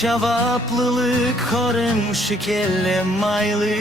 cavaplılık korun şekilli maylı.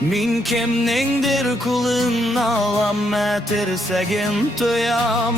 Min kimningdir kulun alamet ersegin tuyam.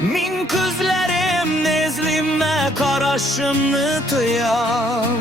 Min közlerim nezlime karaşımны tuyam.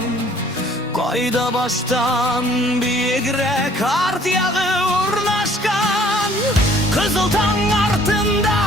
Kayda baştan biyegrek art yağı urnaşkan. Kızıl taң artında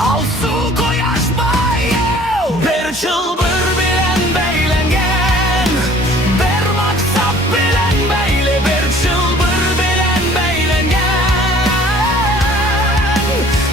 al su koyaş bayıl. Bir çılbır bilen beylengen, bir maksat bilen beyle. Bir çılbır bilen beylengen,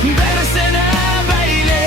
bir sene beyle.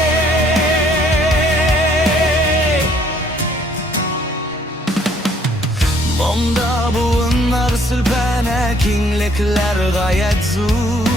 Onda buğunlar sülpene kinglikler gayet zur.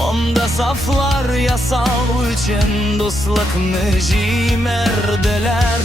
Onda saflar yasal için dostluk mücimerdeler.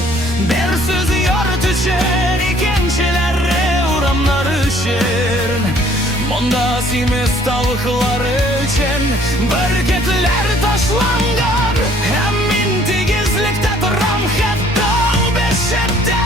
Bir söz yort için ikinçilere uğramlar için. Onda simiz tavuklar için berketler taşlangar. Hem intigizlikte duram hatta o beşette.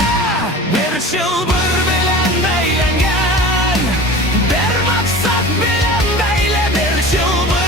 Bir çılbır bilen beylengen, bir maksat bilen beyle. Bir çılbır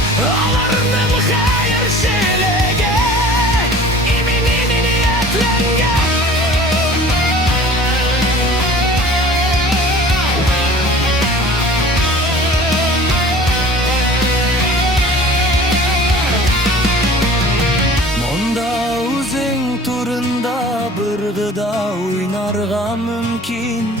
da oynarga mümkün.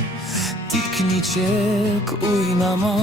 Tikniçek oynama,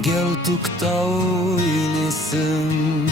gel tukta oynasın.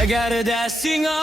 Eğer de sina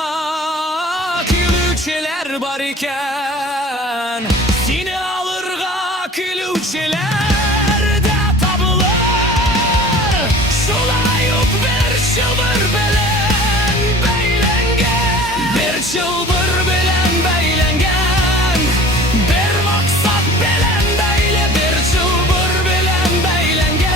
külükçeler bar iken,